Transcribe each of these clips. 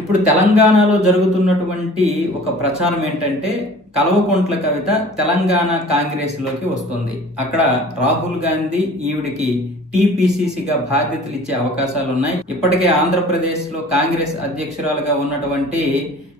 ఇప్పుడు తెలంగాణలో జరుగుతున్నటువంటి ఒక ప్రచారం ఏంటంటే కల్వకుంట్ల కవిత తెలంగాణ కాంగ్రెస్ లోకి వస్తుంది. అక్కడ రాహుల్ గాంధీ ఈవిడికి టీపీసీసీగా బాధ్యతలు ఇచ్చే అవకాశాలు ఉన్నాయి. ఇప్పటికే ఆంధ్రప్రదేశ్ లో కాంగ్రెస్ అధ్యక్షురాలుగా ఉన్నటువంటి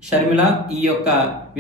షర్మిల ఈ యొక్క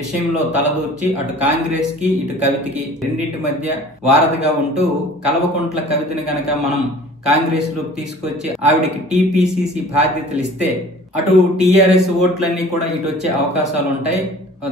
విషయంలో తలదూర్చి అటు కాంగ్రెస్ కి ఇటు కవితకి రెండింటి మధ్య వారధిగా ఉంటూ కల్వకుంట్ల కవితని గనక మనం కాంగ్రెస్ లోకి తీసుకొచ్చి ఆవిడికి టీపీసీసీ బాధ్యతలు ఇస్తే అటు టీఆర్ఎస్ ఓట్లన్నీ కూడా ఇటు వచ్చే అవకాశాలు ఉంటాయి.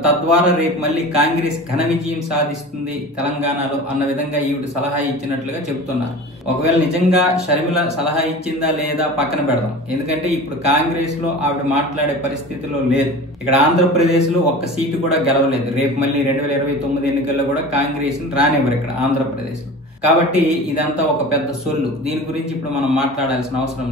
తద్వారా రేపు మళ్ళీ కాంగ్రెస్ ఘన విజయం సాధిస్తుంది తెలంగాణలో అన్న విధంగా ఈవిడ సలహా ఇచ్చినట్లుగా చెబుతున్నారు. ఒకవేళ నిజంగా షర్మిల సలహా ఇచ్చిందా లేదా పక్కన పెడదాం. ఎందుకంటే ఇప్పుడు కాంగ్రెస్ లో ఆవిడ మాట్లాడే పరిస్థితిలో లేదు. ఇక్కడ ఆంధ్రప్రదేశ్ లో ఒక్క సీటు కూడా గెలవలేదు. రేపు మళ్ళీ 2029 ఎన్నికల్లో కూడా కాంగ్రెస్ ని రానివ్వరు ఇక్కడ ఆంధ్రప్రదేశ్ లో. కాబట్టి ఇదంతా ఒక పెద్ద సొల్లు. దీని గురించి ఇప్పుడు మనం మాట్లాడాల్సిన అవసరం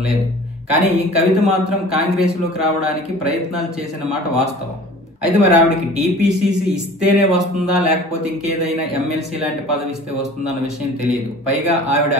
లేదు. కానీ కవిత మాత్రం కాంగ్రెస్ లోకి రావడానికి ప్రయత్నాలు చేసిన మాట వాస్తవం. అయితే మరి ఆవిడకి టీపీసీసీ ఇస్తేనే వస్తుందా లేకపోతే ఇంకేదైనా ఎమ్మెల్సీ లాంటి పదవి ఇస్తే వస్తుందా అన్న విషయం తెలియదు. పైగా ఆవిడ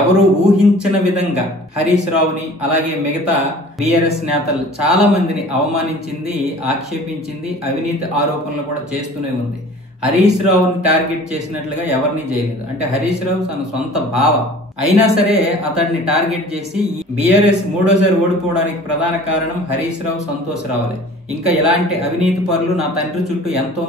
ఎవరు ఊహించిన విధంగా హరీష్ రావుని అలాగే మిగతా బీఆర్ఎస్ నేతలు చాలా మందిని అవమానించింది, ఆక్షేపించింది, అవినీతి ఆరోపణలు కూడా చేస్తూనే ఉంది. హరీష్ రావుని టార్గెట్ చేసినట్లుగా ఎవరిని చేయలేదు. అంటే హరీష్ రావు తన సొంత బావ అయినా సరే అతడిని టార్గెట్ చేసి బీఆర్ఎస్ మూడోసారి ఓడిపోవడానికి ప్రధాన కారణం హరీష్ రావు, సంతోష్ రావులే. ఇంకా ఇలాంటి అవినీతి పరులు నా తండ్రి చుట్టూ ఎంతో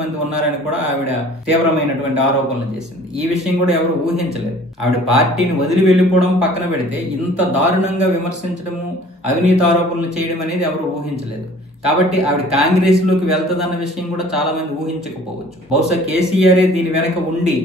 మంది ఉన్నారని కూడా ఆవిడ తీవ్రమైనటువంటి ఆరోపణలు చేసింది. ఈ విషయం కూడా ఎవరు ఊహించలేదు. ఆవిడ పార్టీని వదిలి వెళ్లిపోవడం పక్కన పెడితే ఇంత దారుణంగా విమర్శించడము, అవినీతి ఆరోపణలు చేయడం అనేది ఎవరు ఊహించలేదు. కాబట్టి ఆవిడ కాంగ్రెస్ లోకి వెళ్తదన్న విషయం కూడా చాలా మంది ఊహించకపోవచ్చు. బహుశా కేసీఆరే దీని వెనక ఉండి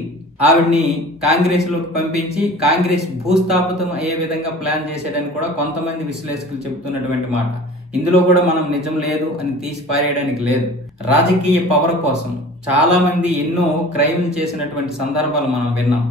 ఆవిడ్ని కాంగ్రెస్ లోకి పంపించి కాంగ్రెస్ భూస్థాపితం అయ్యే విధంగా ప్లాన్ చేసేయడానికి కూడా కొంతమంది విశ్లేషకులు చెబుతున్నటువంటి మాట. ఇందులో కూడా మనం నిజం లేదు అని తీసి పారేయడానికి లేదు. రాజకీయ పవర్ కోసం చాలా మంది ఎన్నో క్రైమ్లు చేసినటువంటి సందర్భాలు మనం విన్నాం.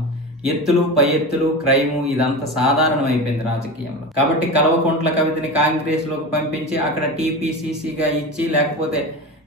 ఎత్తులు పై ఎత్తులు క్రైము ఇదంతా సాధారణం అయిపోయింది రాజకీయంలో. కాబట్టి కల్వకుంట్ల కవితని కాంగ్రెస్ లోకి పంపించి అక్కడ టీపీసీసీగా ఇచ్చి లేకపోతే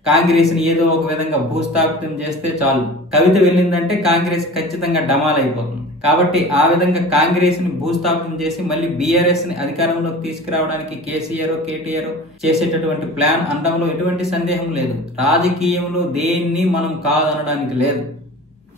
కాంగ్రెస్ ని ఏదో ఒక విధంగా భూస్థాపితం చేస్తే చాలు. కవిత వెళ్ళిందంటే కాంగ్రెస్ ఖచ్చితంగా డమాల్ అయిపోతుంది. కాబట్టి ఆ విధంగా కాంగ్రెస్ ని భూస్థాపితం చేసి మళ్ళీ బీఆర్ఎస్ ని అధికారంలోకి తీసుకురావడానికి కేసీఆర్ కేటీఆర్ చేసేటటువంటి ప్లాన్ అనడంలో ఎటువంటి సందేహం లేదు. రాజకీయంలో దేన్ని మనం కాదనడానికి లేదు.